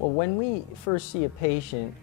Well, when we first see a patient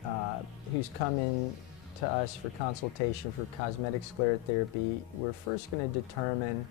who's come in to us for consultation for cosmetic sclerotherapy, we're first going to determine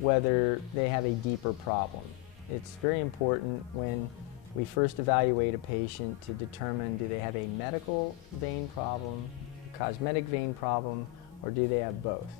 whether they have a deeper problem. It's very important when we first evaluate a patient to determine, do they have a medical vein problem, a cosmetic vein problem, or do they have both?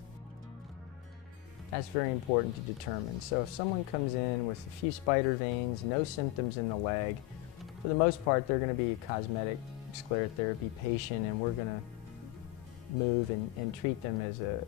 That's very important to determine. So if someone comes in with a few spider veins, no symptoms in the leg, for the most part they're going to be a cosmetic sclerotherapy patient, and we're going to move and treat them as a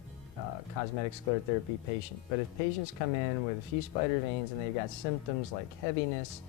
cosmetic sclerotherapy patient. But if patients come in with a few spider veins and they've got symptoms like heaviness,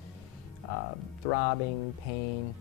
throbbing, pain,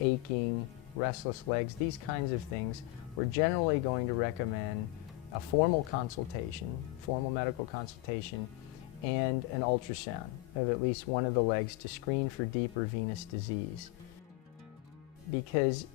aching, restless legs, these kinds of things, we're generally going to recommend a formal consultation, formal medical consultation, and an ultrasound of at least one of the legs to screen for deeper venous disease. Because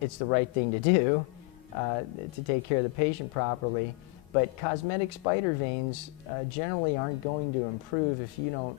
it's the right thing to do to take care of the patient properly, but cosmetic spider veins generally aren't going to improve if you don't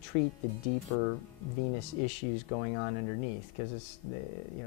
treat the deeper venous issues going on underneath, because it's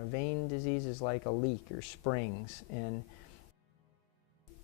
vein disease is like a leak or springs, and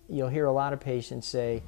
you'll hear a lot of patients say,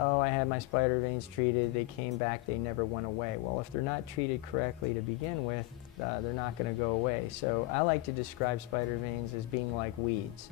oh, I had my spider veins treated, they came back, they never went away. Well, if they're not treated correctly to begin with, they're not going to go away. So I like to describe spider veins as being like weeds.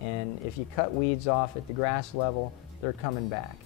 And if you cut weeds off at the grass level, they're coming back.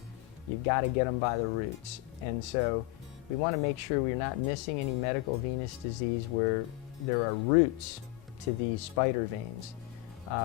You've got to get them by the roots. And so we want to make sure we're not missing any medical venous disease where there are roots to these spider veins,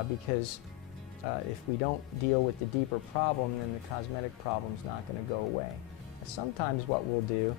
because if we don't deal with the deeper problem, then the cosmetic problem's not going to go away. Sometimes what we'll do,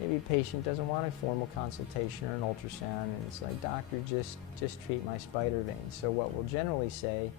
maybe a patient doesn't want a formal consultation or an ultrasound, and it's like, doctor, just treat my spider veins. So what we'll generally say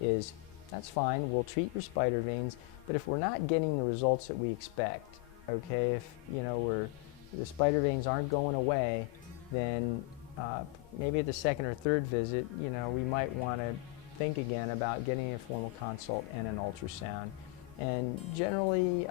is, that's fine, we'll treat your spider veins, but if we're not getting the results that we expect, okay, if the spider veins aren't going away, then maybe at the second or third visit, we might want to think again about getting a formal consult and an ultrasound. And generally,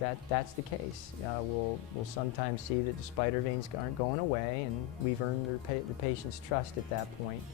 that's the case. We'll sometimes see that the spider veins aren't going away, and we've earned the patient's trust at that point.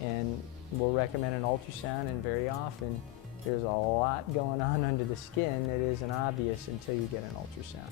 And we'll recommend an ultrasound, and very often there's a lot going on under the skin that isn't obvious until you get an ultrasound.